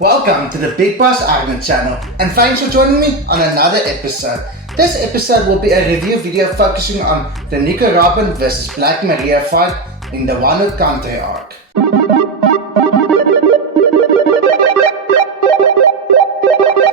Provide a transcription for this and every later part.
Welcome to the Big Boss Argument channel, and thanks for joining me on another episode. This episode will be a review video focusing on the Nico Robin vs Black Maria fight in the Wano Country arc.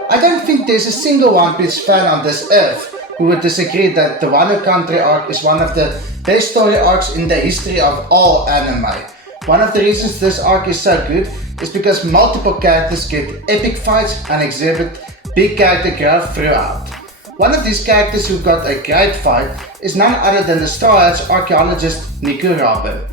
I don't think there's a single One Piece fan on this earth who would disagree that the Wano Country arc is one of the best story arcs in the history of all anime. One of the reasons this arc is so good is because multiple characters get epic fights and exhibit big character growth throughout. One of these characters who got a great fight is none other than the Straw Hat's archaeologist Nico Robin.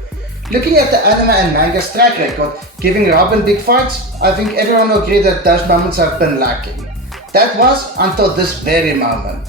Looking at the anime and manga's track record, giving Robin big fights, I think everyone will agree that those moments have been lacking. That was until this very moment.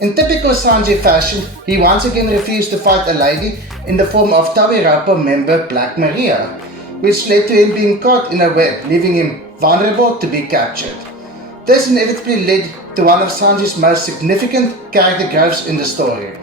In typical Sanji fashion, he once again refused to fight a lady in the form of Tawiropo member Black Maria, which led to him being caught in a web, leaving him vulnerable to be captured. This inevitably led to one of Sanji's most significant character growths in the story.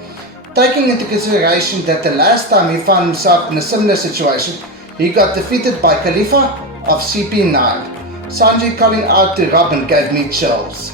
Taking into consideration that the last time he found himself in a similar situation, he got defeated by Khalifa of CP9. Sanji calling out to Robin gave me chills.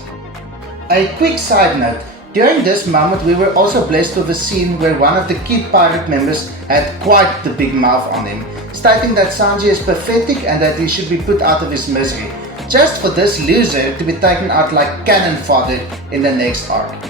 A quick side note, during this moment we were also blessed with a scene where one of the key pirate members had quite the big mouth on him, stating that Sanji is pathetic and that he should be put out of his misery, just for this loser to be taken out like cannon fodder in the next arc.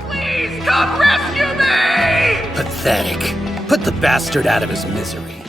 Please come rescue me! Pathetic. Put the bastard out of his misery.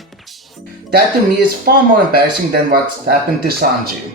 That to me is far more embarrassing than what's happened to Sanji.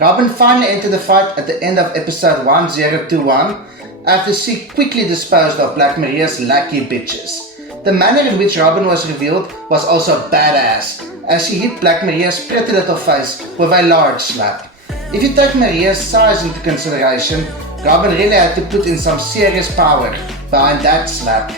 Robin finally entered the fight at the end of episode 1021 after she quickly disposed of Black Maria's lucky bitches. The manner in which Robin was revealed was also badass, as she hit Black Maria's pretty little face with a large slap. If you take Maria's size into consideration, Robin really had to put in some serious power behind that slap.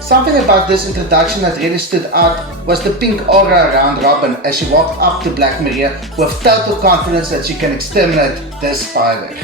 Something about this introduction that really stood out was the pink aura around Robin as she walked up to Black Maria with total confidence that she can exterminate this spider.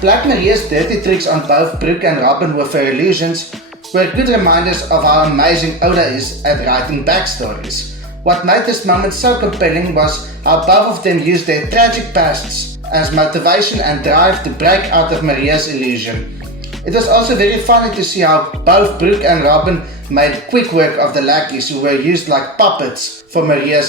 Black Maria's dirty tricks on both Brook and Robin with her illusions were good reminders of how amazing Oda is at writing backstories. What made this moment so compelling was how both of them used their tragic pasts as motivation and drive to break out of Maria's illusion. It was also very funny to see how both Brook and Robin made quick work of the lackeys who were used like puppets for Maria's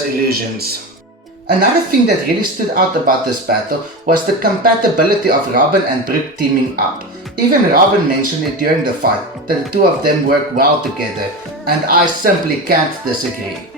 illusions. Another thing that really stood out about this battle was the compatibility of Robin and Brook teaming up. Even Robin mentioned it during the fight that the two of them work well together, and I simply can't disagree.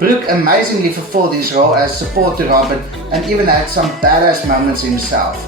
Brook amazingly fulfilled his role as support to Robin and even had some badass moments himself.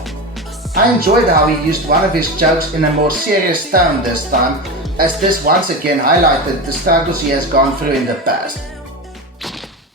I enjoyed how he used one of his jokes in a more serious tone this time, as this once again highlighted the struggles he has gone through in the past.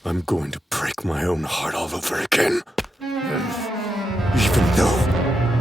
I'm going to break my own heart all over again. Even though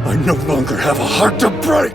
I no longer have a heart to break!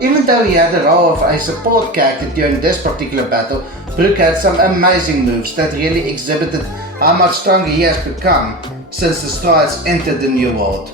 Even though he had the role of a support character during this particular battle, Brook had some amazing moves that really exhibited how much stronger he has become since the Straw Hats entered the New World.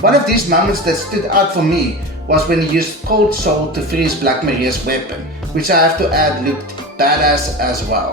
One of these moments that stood out for me was when he used Cold Soul to freeze Black Maria's weapon, which I have to add looked badass as well.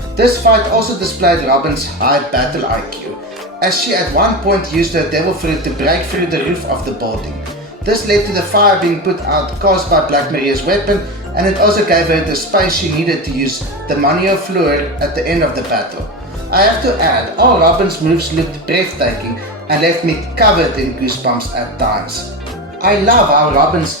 This fight also displayed Robin's high battle IQ, as she at one point used her Devil Fruit to break through the roof of the building. This led to the fire being put out caused by Black Maria's weapon, and it also gave her the space she needed to use the Manio Fluor at the end of the battle. I have to add, all Robin's moves looked breathtaking and left me covered in goosebumps at times. I love how Robin's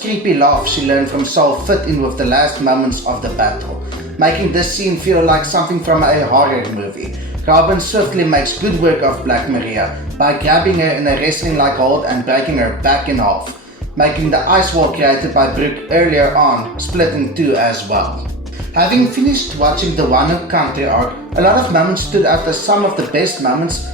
creepy laugh she learned from Soul fit in with the last moments of the battle, making this scene feel like something from a horror movie. Robin swiftly makes good work of Black Maria by grabbing her in a wrestling-like hold and breaking her back in half, making the ice wall created by Brook earlier on split in two as well. Having finished watching the Wano Country arc, a lot of moments stood out as some of the best moments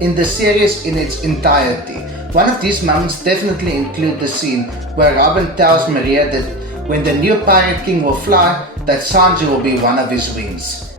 in the series in its entirety. One of these moments definitely include the scene where Robin tells Maria that when the new Pirate King will fly, that Sanji will be one of his wings.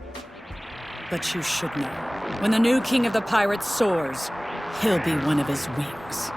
But you should know, when the new king of the pirates soars, he'll be one of his wings.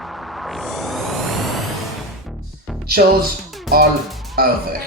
Chills all over.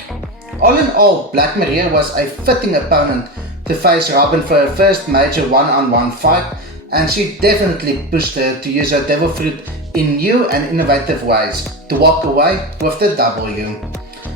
All in all, Black Maria was a fitting opponent to face Robin for her first major one-on-one fight, and she definitely pushed her to use her devil fruit in new and innovative ways to walk away with the W.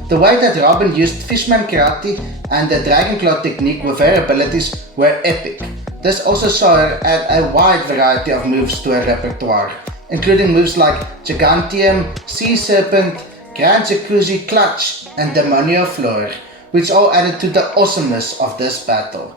The way that Robin used Fishman Karate and the Dragon Claw technique with her abilities were epic. This also saw her add a wide variety of moves to her repertoire, including moves like Gigantium, Sea Serpent, Grand Jacuzzi Clutch, and Demonio Floor, which all added to the awesomeness of this battle.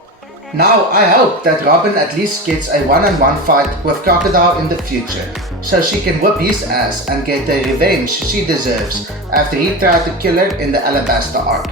Now I hope that Robin at least gets a one-on-one fight with Crocodile in the future, so she can whip his ass and get the revenge she deserves after he tried to kill her in the Alabaster arc.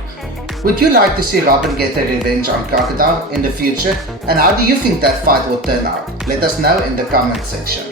Would you like to see Robin get her revenge on Crocodile in the future, and how do you think that fight will turn out? Let us know in the comment section.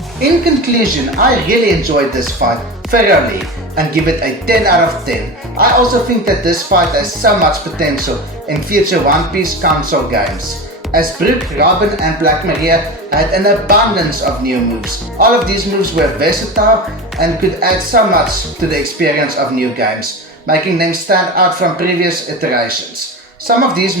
In conclusion, I really enjoyed this fight thoroughly and give it a 10 out of 10. I also think that this fight has so much potential in future One Piece console games, as Brook, Robin and Black Maria had an abundance of new moves. All of these moves were versatile and could add so much to the experience of new games, making them stand out from previous iterations. Some of these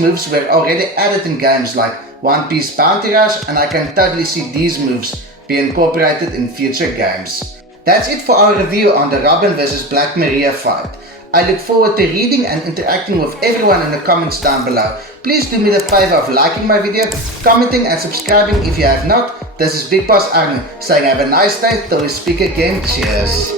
moves were already added in games like One Piece Bounty Rush, and I can totally see these moves be incorporated in future games. That's it for our review on the Robin vs Black Maria fight. I look forward to reading and interacting with everyone in the comments down below. Please do me the favor of liking my video, commenting and subscribing if you have not. This is Big Boss Arno saying have a nice day till we speak again. Cheers.